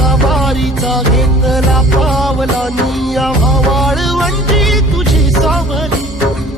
कसा वारीचा घेतला पावलानी आम्हा वाळवंटी तुझी सावली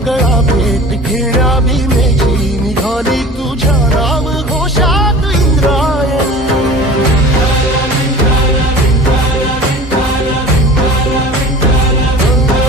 गळा भेट घेण्या भीमेची निघाली तुझ्या नाम घोषात इंद्रायणी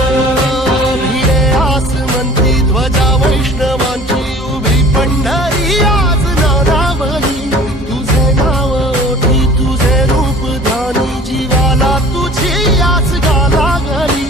भिडे आसमंती ध्वजा वैष्णवांची उभी पंढरी आज नानावली तुझे नाव ओठी तुझे रूप ध्यानी जीवाला तुझी आस गाला गली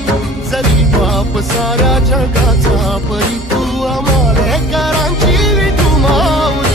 जरी बाप साऱ्या जगाचा परी तू आम्हाले करांची विठू माऊली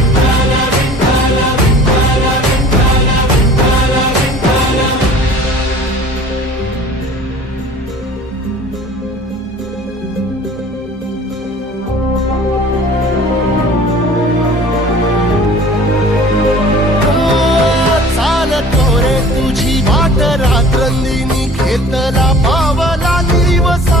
रात्रंदिनी घेतला पावला निवसा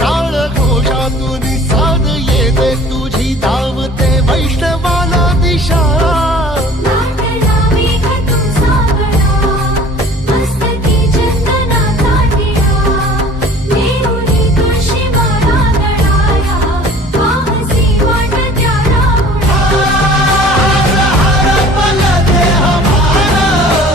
टाळ घोषातून साध येते तुझी धावते वैष्णवाला दिशा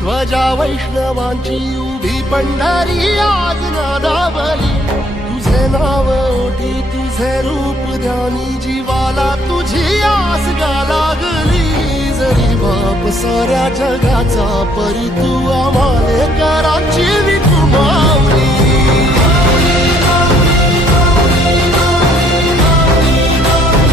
ध्वजा वैष्णवांची उभी पंढरी आज नादावली तुझे नाव ओठी तुझे रूप ध्यानी जीवाला तुझी आस गा लागली जरी बाप साऱ्या जगाचा परी तू आम्हाले कराची विठू माऊली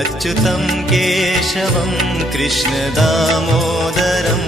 अच्युतं केशवं कृष्ण दामोदरं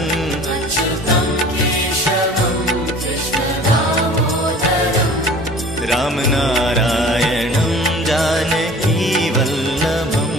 राम नारायणं जानकी वल्लभं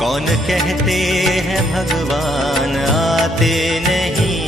कौन कहते हैं भगवान आते नहीं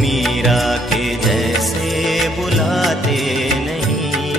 मीरा के जैसे बुलाते नहीं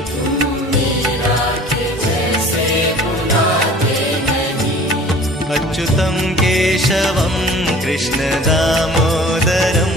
अच्युतं केशवं कृष्ण दामोदरं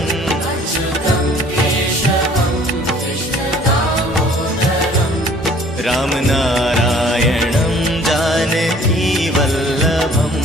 राम नारायणं जानकी वल्लभं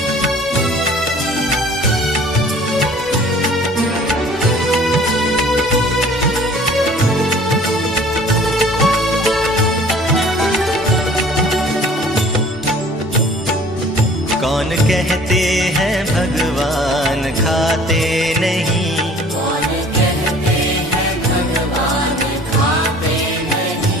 कौन कहते हैं भगवान खाते नहीं कौन कहते हैं भगवान खाते नहीं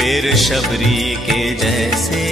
बेर शबरी के जैसे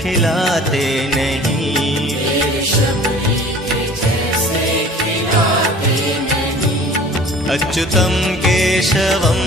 खिलाते नहीं बेर शबरी के जैसे खिलाते नहीं अच्युतं केशवं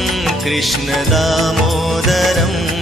कृष्ण दामोदरम्